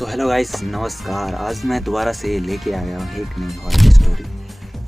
So hello guys, नमस्कार। आज मैं दोबारा से लेके आ गया हूँ एक नई हॉरर स्टोरी।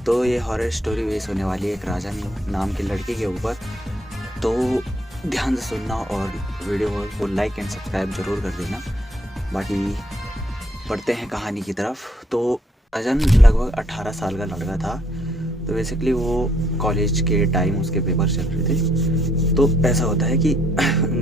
तो ये हॉरर स्टोरी बेस होने वाली है एक राजा नाम के लड़के के ऊपर। तो ध्यान से सुनना और वीडियो को लाइक एंड सब्सक्राइब ज़रूर कर देना। बाकी पढ़ते हैं कहानी की तरफ। तो राजन लगभग 18 साल का लड़का था। तो बेसिकली वो कॉलेज के टाइम उसके पेपर चल रहे थे। तो ऐसा होता है कि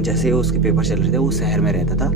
जैसे उसके पेपर चल रहे थे वो शहर में रहता था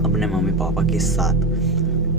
अपने मम्मी पापा के साथ।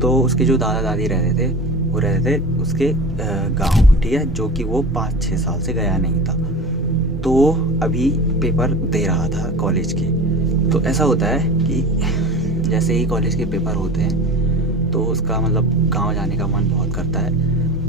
तो उसके जो दादा दादी रहते थे वो रहते थे उसके गांव, ठीक है, जो कि वो 5-6 साल से गया नहीं था। तो वो अभी पेपर दे रहा था कॉलेज के। तो ऐसा होता है कि जैसे ही कॉलेज के पेपर होते हैं तो उसका मतलब गांव जाने का मन बहुत करता है।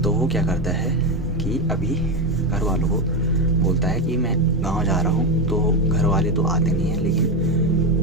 तो वो क्या करता है कि अभी घर वालों को बोलता है कि मैं गांव जा रहा हूँ। तो घर वाले तो आते नहीं हैं, लेकिन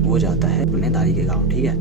वो जाता है अपने दादी के गांव, ठीक है।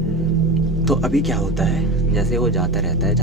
तो अभी क्या होता है, जैसे वो जाता रहता है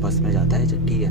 बस में जाता है, ठीक है।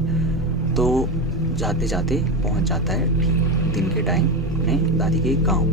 तो जाते जाते पहुंच जाता है दिन के टाइम अपने दादी के गांव।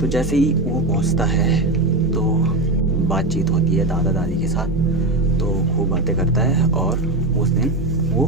तो जैसे ही वो पहुंचता है तो बातचीत होती है दादा दादी के साथ। तो वो बातें करता है और उस दिन वो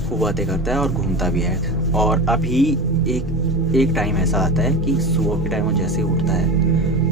खूब बातें करता है और घूमता भी है। और अभी एक टाइम ऐसा आता है कि सुबह के टाइम वो जैसे ही उठता है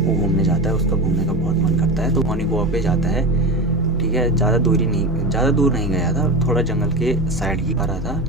वो घूमने जाता है। उसका घूमने का बहुत मन करता है तो मॉर्निंग वॉक पे जाता है, ठीक है। ज़्यादा दूर नहीं गया था, थोड़ा जंगल के साइड ही आ रहा था।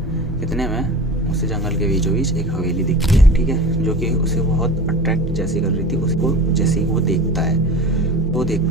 इतने में उसे जंगल के बीचों बीच एक हवेली दिखती है, ठीक है, जो कि उसे बहुत अट्रैक्ट जैसी कर रही थी। उसको जैसे ही वो देखता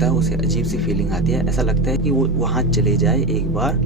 है उसे अजीब सी फीलिंग आती है। ऐसा लगता है कि वो वहाँ चले जाए एक बार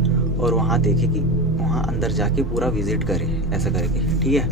और वहाँ देखे कि वहाँ अंदर जाके पूरा विजिट करे, ऐसा करके, ठीक है।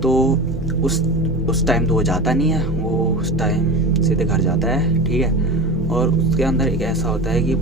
तो उस टाइम तो वो जाता नहीं है, वो उस टाइम सीधे घर जाता है, ठीक है। और उसके अंदर एक ऐसा होता है कि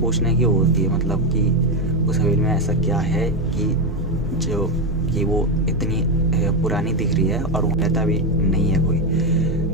पूछने की वो होती है, मतलब कि उस हवेली में ऐसा क्या है कि वो इतनी पुरानी दिख रही है और वो रहता भी नहीं है कोई।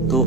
तो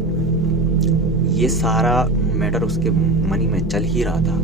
ये सारा मैटर उसके मनी में चल ही रहा था।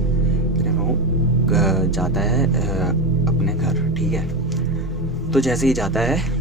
फिर वो जाता है अपने घर, ठीक है। तो जैसे ही जाता है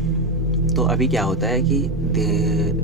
तो अभी क्या होता है कि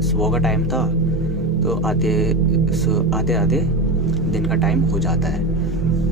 सुबह का टाइम था। तो आते आते दिन का टाइम हो जाता है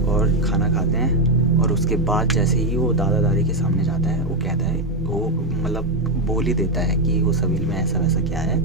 और खाना खाते हैं। और उसके बाद जैसे ही वो दादा दादी के सामने जाता है वो कहता है, वो मतलब बोल ही देता है कि वो हवेली में ऐसा वैसा क्या है,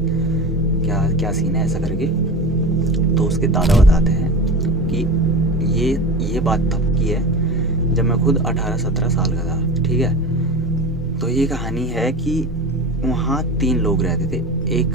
क्या सीन है, ऐसा करके। तो उसके दादा बताते हैं कि ये बात तब की है जब मैं खुद 18-17 साल का था, ठीक है। तो ये कहानी है कि वहाँ 3 लोग रहते थे। एक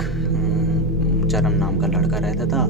चरम नाम का लड़का रहता था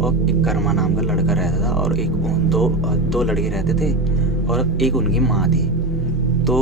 और एक कर्मा नाम का लड़का रहता था और एक दो लड़के रहते थे और एक उनकी माँ थी। तो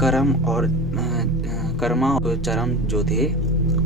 कर्मा और चरम जो थे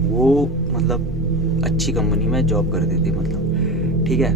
वो मतलब अच्छी कंपनी में जॉब करते थे, मतलब, ठीक है,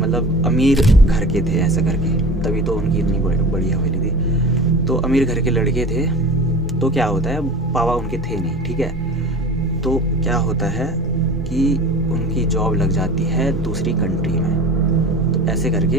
मतलब अमीर घर के थे, ऐसा करके। तभी तो उनकी इतनी बड़ी हवेली थी। तो अमीर घर के लड़के थे। तो क्या होता है, पापा उनके थे नहीं, ठीक है। तो क्या होता है कि उनकी जॉब लग जाती है दूसरी कंट्री में। तो ऐसे करके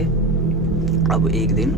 अब एक दिन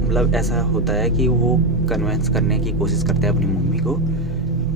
मतलब ऐसा होता है कि वो कन्विंस करने की कोशिश करते हैं अपनी मम्मी को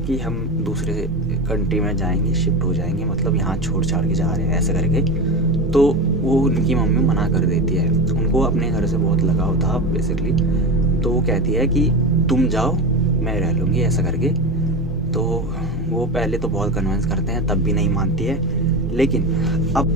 कि हम दूसरे कंट्री में जाएंगे, शिफ्ट हो जाएंगे, मतलब यहाँ छोड़ छाड़ के जा रहे हैं, ऐसा करके। तो वो उनकी मम्मी मना कर देती है। उनको अपने घर से बहुत लगाव था बेसिकली। तो वो कहती है कि तुम जाओ, मैं रह लूँगी, ऐसा करके। तो वो पहले तो बहुत कन्विंस करते हैं, तब भी नहीं मानती है। लेकिन अब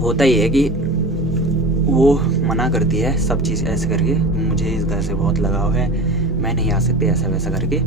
होता ही है कि वो मना करती है सब चीज़, ऐसे करके, मुझे इस घर से बहुत लगाव है, मैं नहीं आ सकती, ऐसा वैसा करके।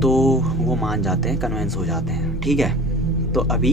तो वो मान जाते हैं, कन्विंस हो जाते हैं, ठीक है। तो अभी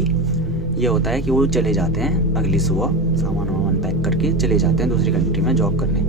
ये होता है कि वो चले जाते हैं अगली सुबह, सामान वामान पैक करके चले जाते हैं दूसरी कंट्री में जॉब करने।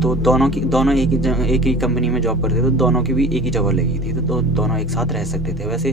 तो दोनों एक ही कंपनी में जॉब करते थे, तो दोनों की भी एक ही जगह लगी थी। तो दोनों एक साथ रह सकते थे, वैसे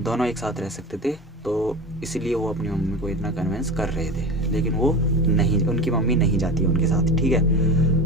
दोनों एक साथ रह सकते थे। तो इसीलिए वो अपनी मम्मी को इतना कन्विंस कर रहे थे, लेकिन वो नहीं, उनकी मम्मी नहीं जाती उनके साथ, ठीक है।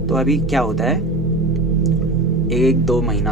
तो अभी क्या होता है, 1-2 महीने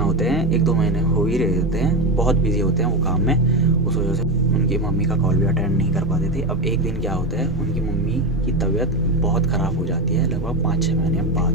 हो ही रहे होते हैं, बहुत बिजी होते हैं वो काम में। उस वजह से उनकी मम्मी का कॉल भी अटेंड नहीं कर पाते थे। अब एक दिन क्या होता है, उनकी मम्मी की तबीयत बहुत ख़राब हो जाती है लगभग 5-6 महीने बाद।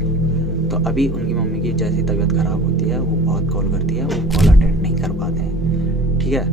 तो अभी उनकी मम्मी की जैसी तबीयत ख़राब होती है वो बहुत कॉल करती है, वो कॉल अटेंड नहीं कर पाते हैं, ठीक है।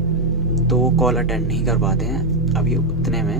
तो वो कॉल अटेंड नहीं कर पाते हैं। अभी उतने में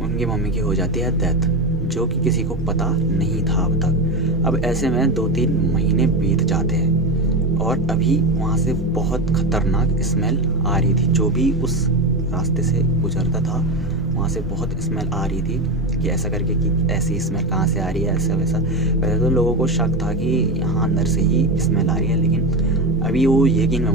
उनकी मम्मी की हो जाती है डेथ, जो कि किसी को पता नहीं था अब तक। अब ऐसे में 2-3 महीने बीत जाते हैं और अभी वहाँ से बहुत ख़तरनाक स्मेल आ रही थी। जो भी उस रास्ते से गुजरता था वहाँ से बहुत स्मेल आ रही थी कि ऐसा करके कि ऐसी स्मेल कहाँ से आ रही है, ऐसा वैसा। पहले तो लोगों को शक था कि यहाँ अंदर से ही स्मेल आ रही है, लेकिन अभी वो यकीन में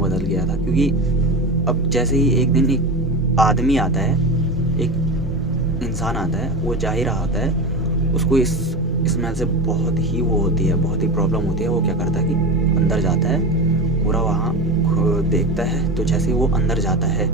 बदल गया था। क्योंकि अब जैसे ही एक दिन एक आदमी आता है, एक इंसान आता है, वो जा ही रहा होता है, उसको इस स्मेल से बहुत ही वो होती है, बहुत ही प्रॉब्लम होती है। वो क्या करता है कि अंदर जाता है, पूरा वहाँ देखता है। तो जैसे ही वो अंदर जाता है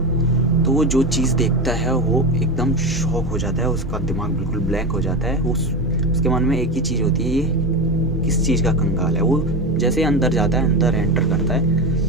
तो वो जो चीज़ देखता है वो एकदम शॉक हो जाता है, उसका दिमाग बिल्कुल ब्लैंक हो जाता है। उसके मन में एक ही चीज़ होती है, ये किस चीज़ का कंकाल है। वो जैसे ही अंदर जाता है, अंदर एंटर करता है,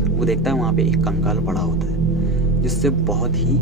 वो देखता है वहाँ पे एक कंकाल पड़ा होता है, जिससे बहुत ही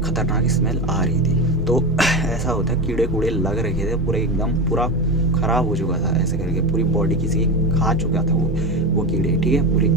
खतरनाक स्मेल आ रही थी। तो ऐसा होता है कीड़े कूड़े लग रखे थे पूरे, एकदम पूरा ख़राब हो चुका था। ऐसे करके पूरी बॉडी किसी खा चुका था वो कीड़े, ठीक है, पूरी।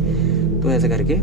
तो ऐसे करके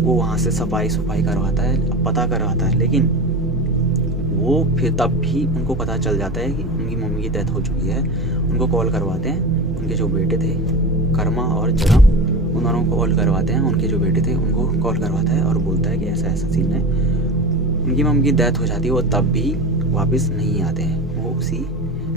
वो वहाँ से सफाई करवाता है, पता करवाता है। लेकिन वो फिर तब भी उनको पता चल जाता है कि उनकी मम्मी की डेथ हो चुकी है। उनको कॉल करवाते हैं, उनके जो बेटे थे कर्मा और जरम, उन दोनों को कॉल करवाते हैं। उनके जो बेटे थे उनको कॉल करवाता है और बोलता है कि ऐसा ऐसा सीन है। उनकी मम्मी की डेथ हो जाती है। वो तब भी वापस नहीं आते हैं, वो उसी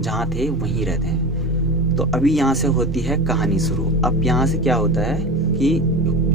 जहाँ थे वहीं रहते हैं। तो अभी यहाँ से होती है कहानी शुरू। अब यहाँ से क्या होता है कि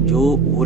जो वो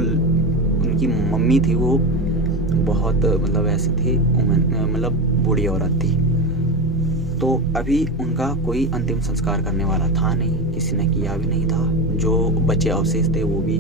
उनकी मम्मी थी वो बहुत मतलब ऐसी थी, मतलब बूढ़ी औरत थी। तो अभी उनका कोई अंतिम संस्कार करने वाला था नहीं, किसी ने किया भी नहीं था। जो बच्चे अवशेष थे वो भी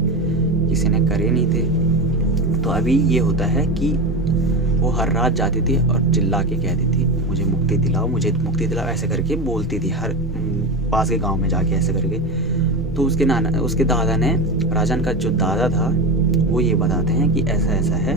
किसी ने करे नहीं थे। तो अभी ये होता है कि वो हर रात जाती थी और चिल्ला के कहती थी मुझे मुक्ति दिलाओ, मुझे मुक्ति दिलाओ, ऐसे करके बोलती थी हर पास के गांव में जाके ऐसे करके। तो उसके दादा ने, राजन का जो दादा था, वो ये बताते हैं कि ऐसा ऐसा है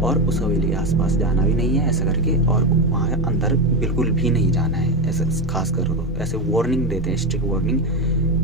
और उस हवेली के आसपास जाना भी नहीं है ऐसा करके, और वहाँ अंदर बिल्कुल भी नहीं जाना है। ऐसे खास कर तो ऐसे वार्निंग देते हैं, स्ट्रिक्ट वार्निंग,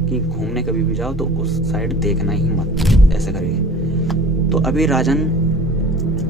कि घूमने कभी भी जाओ तो उस साइड देखना ही मत, ऐसा करके। तो अभी राजन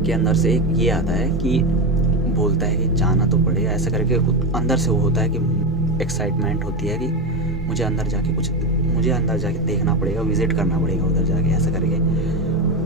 के अंदर से एक ये आता है कि बोलता है कि जाना तो पड़ेगा, ऐसा करके अंदर से वो होता है कि एक्साइटमेंट होती है कि मुझे अंदर जाके देखना पड़ेगा, विजिट करना पड़ेगा उधर जाके, ऐसा करके।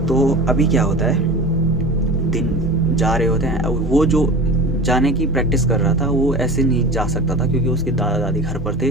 तो अभी क्या होता है, दिन जा रहे होते हैं। वो जो जाने की प्रैक्टिस कर रहा था वो ऐसे नहीं जा सकता था, क्योंकि उसके दादा दादी घर पर थे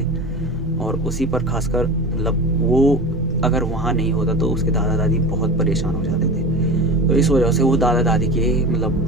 और उसी पर खासकर मतलब वो अगर वहाँ नहीं होता तो उसके दादा दादी बहुत परेशान हो जाते थे। तो इस वजह से वो दादा दादी के मतलब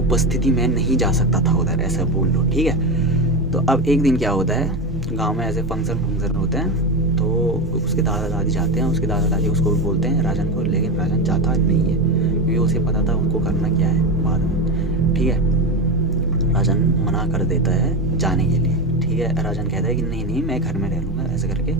उपस्थिति में नहीं जा सकता था उधर, ऐसा बोल लो, ठीक है। तो अब एक दिन क्या होता है, गांव में ऐसे फंक्शन होते हैं, तो उसके दादा दादी जाते हैं। उसके दादा दादी उसको बोलते हैं राजन को, लेकिन राजन जाता नहीं है, क्योंकि उसे पता था उनको करना क्या है बाद में, ठीक है। राजन मना कर देता है जाने के लिए, ठीक है। राजन कहता है कि नहीं मैं घर में रह लूँगा, ऐसे करके।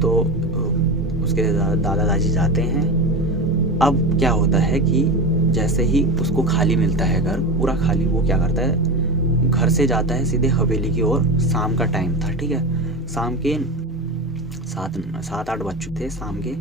तो उसके दादा दादी जाते हैं। अब क्या होता है कि जैसे ही उसको खाली मिलता है घर, पूरा खाली, वो क्या करता है, घर से जाता है सीधे हवेली की ओर। शाम का टाइम था, ठीक है, शाम के 7-8 बज चुके थे शाम के।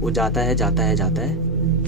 वो जाता है।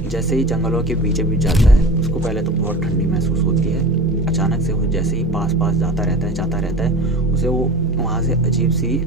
जैसे ही जंगलों के बीच जाता है, उसको पहले तो बहुत ठंडी महसूस होती है। अचानक से वो जैसे ही पास जाता रहता है, उसे वो वहाँ से अजीब सी,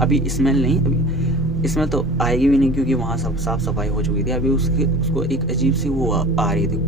अभी स्मेल नहीं, अभी स्मेल तो आएगी भी नहीं क्योंकि वहाँ सब साफ़ सफाई हो चुकी थी। अभी उसको एक अजीब सी वो आ रही थी,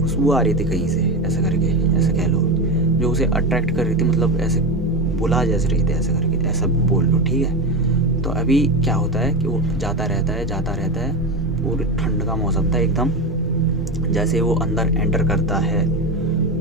खुशबू आ रही थी कहीं से, ऐसा करके, ऐसा कह लो, जो उसे अट्रैक्ट कर रही थी, मतलब ऐसे बुला जैसे रही थी, ऐसा करके, ऐसा बोल लो, ठीक है। तो अभी क्या होता है कि वो जाता रहता है। पूरी ठंड का मौसम था एकदम। जैसे वो अंदर एंटर करता है,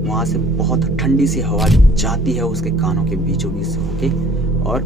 वहाँ से बहुत ठंडी सी हवा जाती है उसके कानों के बीचों बीच से होके, और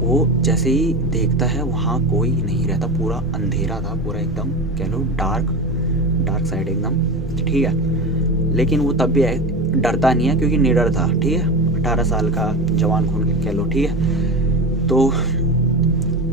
वो जैसे ही देखता है वहाँ कोई नहीं रहता, पूरा अंधेरा था, पूरा एकदम कह लो डार्क साइड एकदम, ठीक है। लेकिन वो तब भी डरता नहीं है, क्योंकि निडर था, ठीक है, 18 साल का जवान खून कह लो, ठीक है। तो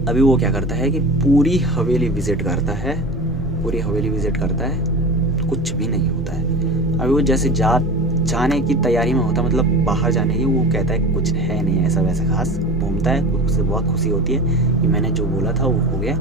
अभी वो क्या करता है कि पूरी हवेली विजिट करता है, कुछ भी नहीं होता है। अभी वो जैसे जाने की तैयारी में होता, मतलब बाहर जाने की, वो कहता है कुछ है नहीं ऐसा वैसा खास, घूमता है, उससे बहुत खुशी होती है कि मैंने जो बोला था वो हो गया।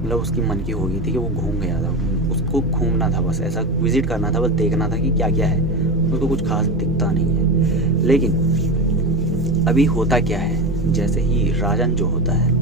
मतलब उसकी मन की हो गई थी कि वो घूम गया था, उसको घूमना था, बस ऐसा विज़िट करना था, बस देखना था कि क्या क्या है, उसको कुछ खास दिखता नहीं है। लेकिन अभी होता क्या है, जैसे ही राजन जो होता है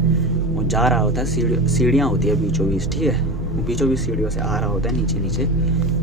वो जा रहा होता है, सीढ़ियाँ होती है बीचों बीच, ठीक है, बीचों बीच सीढ़ियों से आ रहा होता है नीचे नीचे,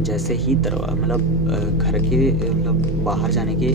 जैसे ही मतलब घर के मतलब बाहर जाने के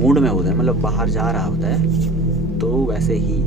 मूड में होता है, मतलब बाहर जा रहा होता है, तो वैसे ही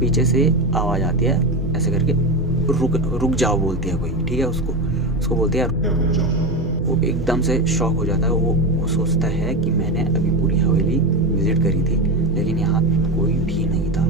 पीछे से आवाज़ आती है ऐसे करके, रुक रुक जाओ बोलती है कोई, ठीक है, उसको बोलती है। वो एकदम से शॉक हो जाता है, वो सोचता है कि मैंने अभी पूरी हवेली विज़िट करी थी, लेकिन यहाँ कोई भी नहीं था,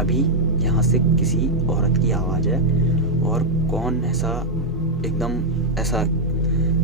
अभी यहाँ से किसी औरत की आवाज़ है, और कौन ऐसा, एकदम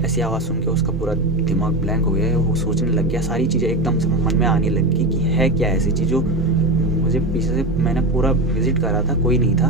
ऐसी आवाज़ सुन के उसका पूरा दिमाग ब्लैंक हो गया है, वो सोचने लग गया, सारी चीज़ें एकदम से मन में आने लग गई कि है क्या ऐसी चीज़ जो मुझे पीछे से, मैंने पूरा विज़िट करा था, कोई नहीं था,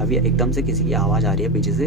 अभी एकदम से किसी की आवाज़ आ रही है पीछे से,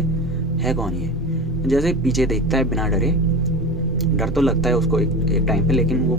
है कौन ये। जैसे पीछे देखता है बिना डरे, डर तो लगता है उसको एक टाइम पे, लेकिन वो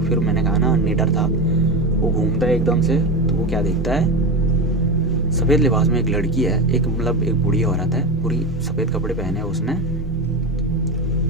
फिर मैंने कहा ना निडर था, वो घूमता है एकदम से, तो वो क्या देखता है, सफ़ेद लिबास में एक लड़की है, एक बूढ़ी औरत है, पूरी सफ़ेद कपड़े पहने हैं उसने,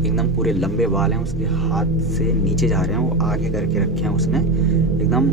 एकदम पूरे लंबे बाल हैं, उसके हाथ से नीचे जा रहे हैं, वो आगे करके रखे हैं उसने, एकदम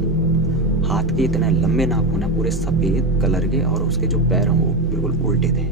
हाथ के इतने लंबे नाखून हैं पूरे सफ़ेद कलर के, और उसके जो पैर हैं वो बिल्कुल उल्टे थे।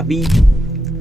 अभी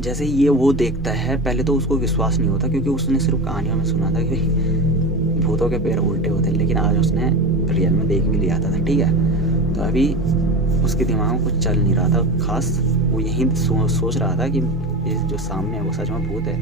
जैसे ये वो देखता है, पहले तो उसको विश्वास नहीं होता, क्योंकि उसने सिर्फ कहानियों में सुना था कि भूतों के पैर उल्टे होते हैं, लेकिन आज उसने रियल में देख भी लिया था, ठीक है। तो अभी उसके दिमाग में कुछ चल नहीं रहा था खास, वो यही सोच रहा था कि ये जो सामने है वो सच में भूत है,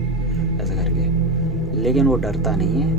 ऐसा करके। लेकिन वो डरता नहीं है,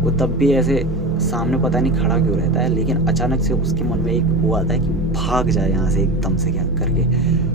वो तब भी ऐसे सामने पता नहीं खड़ा क्यों रहता है, लेकिन अचानक से उसके मन में एक वो आता है कि भाग जाए यहाँ से एकदम से क्या करके।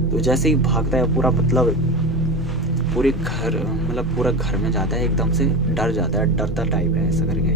तो जैसे ही भागता है पूरा, मतलब पूरा घर में जाता है, एकदम से डर जाता है, डरता टाइप है ऐसा करके,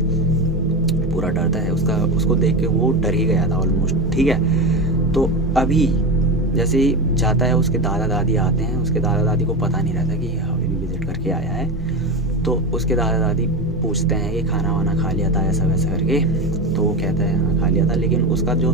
पूरा डरता है, उसको देख के वो डर ही गया था ऑलमोस्ट, ठीक है। तो अभी जैसे ही जाता है, उसके दादा दादी आते हैं, उसके दादा दादी को पता नहीं रहता कि हवेली विज़िट करके आया है, तो उसके दादा दादी पूछते हैं कि खाना वाना खा लिया था ऐसा वैसा करके, तो वो कहता है हाँ खा लिया था, लेकिन उसका जो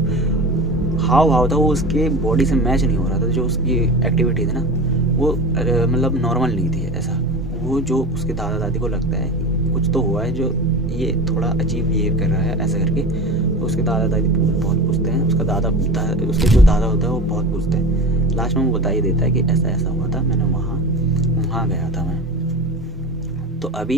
हाव भाव था वो उसके बॉडी से मैच नहीं हो रहा था, जो उसकी एक्टिविटी थी ना वो मतलब नॉर्मल नहीं थी ऐसा, वो जो उसके दादा दादी को लगता है कि कुछ तो हुआ है, जो ये थोड़ा अजीब बिहेव कर रहा है ऐसा करके। तो उसके दादा दादी बहुत पूछते हैं, उसके जो दादा होता है वो बहुत पूछते हैं, लास्ट में वो बता ही देता है कि ऐसा ऐसा हुआ था, मैंने वहाँ गया था मैं। तो अभी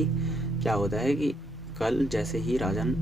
क्या होता है कि कल जैसे ही राजन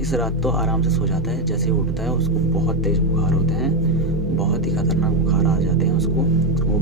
इस रात तो आराम से सो जाता है, जैसे ही उठता है उसको बहुत तेज़ बुखार होते हैं, बहुत ही ख़तरनाक बुखार आ जाते हैं उसको, वो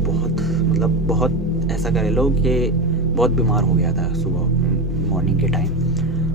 बहुत ऐसा करे लो कि बहुत बीमार हो गया था सुबह मॉर्निंग के टाइम।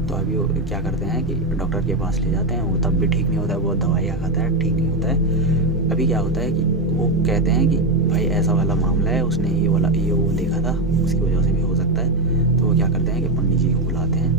तो अभी वो क्या करते हैं कि डॉक्टर के पास ले जाते हैं, वो तब भी ठीक नहीं होता है, बहुत दवाइयाँ खाता है, ठीक नहीं होता है। अभी क्या होता है कि वो कहते हैं कि भाई ऐसा वाला मामला है, उसने ये वो देखा था, उसकी वजह से भी हो सकता है। तो वो क्या करते हैं कि पंडित जी को बुलाते हैं,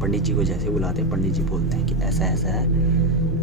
पंडित जी को जैसे बुलाते हैं, पंडित जी बोलते हैं कि ऐसा ऐसा है।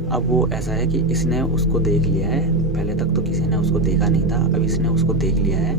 अब वो ऐसा है कि इसने उसको देख लिया है, पहले तक तो किसी ने उसको देखा नहीं था, अब इसने उसको देख लिया है,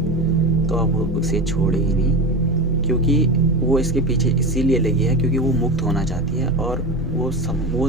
तो अब वो उसे छोड़ेगी नहीं, क्योंकि वो इसके पीछे इसीलिए लगी है क्योंकि वो मुक्त होना चाहती है, और वो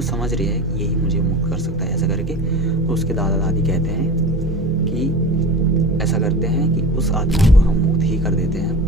समझ रही है कि यही मुझे मुक्त कर सकता है ऐसा करके। तो उसके दादा दादी कहते हैं कि ऐसा करते हैं कि उस आत्मा को हम मुक्त ही कर देते हैं,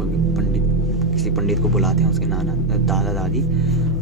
किसी पंडित को बुलाते हैं, उसके दादा दादी,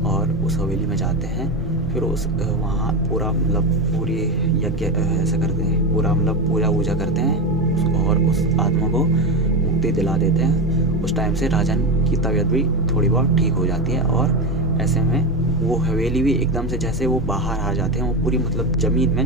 और उस हवेली में जाते हैं, फिर वहाँ पूरी यज्ञ ऐसा करते हैं, पूरा पूजा वूजा करते हैं, और उस आत्मा को मुक्ति दिला देते हैं। उस टाइम से राजन की तबीयत भी थोड़ी बहुत ठीक हो जाती है, और ऐसे में वो हवेली भी एकदम से, जैसे वो बाहर आ जाते हैं, वो पूरी ज़मीन में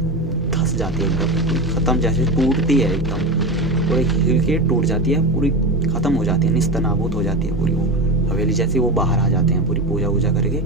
धंस जाती है, एकदम ख़त्म, जैसे टूटती है एकदम, पूरी हिल के टूट जाती है, पूरी ख़त्म हो जाती है, निस्तनाबूद हो जाती है पूरी वो हवेली। जैसे वो बाहर आ जाते हैं पूरी पूजा वूजा करके,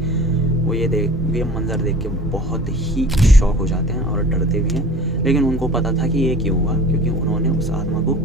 वो ये मंज़र देख के बहुत ही शॉक हो जाते हैं और डरते भी हैं, लेकिन उनको पता था कि ये क्यों हुआ, क्योंकि उन्होंने उस आत्मा को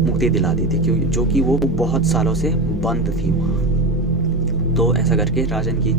मुक्ति दिला दी थी, क्योंकि जो कि वो बहुत सालों से बंद थी वहाँ। तो ऐसा करके राजन की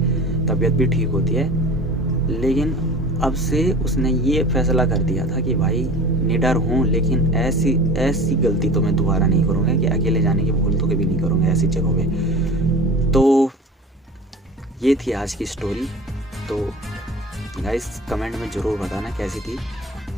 तबीयत भी ठीक होती है, लेकिन अब से उसने ये फैसला कर दिया था कि भाई निडर हूँ, लेकिन ऐसी गलती तो मैं दोबारा नहीं करूँगा कि अकेले जाने की भूल तो कभी नहीं करूँगा ऐसी जगहों पे। तो ये थी आज की स्टोरी। तो गाइस कमेंट में ज़रूर बताना कैसी थी,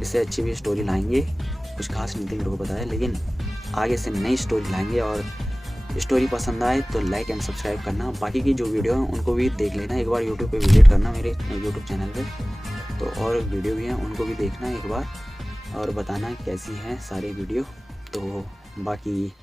इससे अच्छी भी स्टोरी लाएंगे। कुछ खास नहीं थी मेरे को पता है, लेकिन आगे से नई स्टोरी लाएंगे। और स्टोरी पसंद आए तो लाइक एंड सब्सक्राइब करना। बाकी की जो वीडियो हैं उनको भी देख लेना, एक बार यूट्यूब पे विजिट करना मेरे यूट्यूब चैनल पे, तो और वीडियो भी हैं उनको भी देखना एक बार और बताना कैसी हैं सारे वीडियो। तो बाकी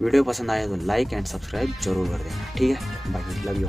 वीडियो पसंद आए तो लाइक एंड सब्सक्राइब जरूर कर देना, ठीक है। बाकी लव यू।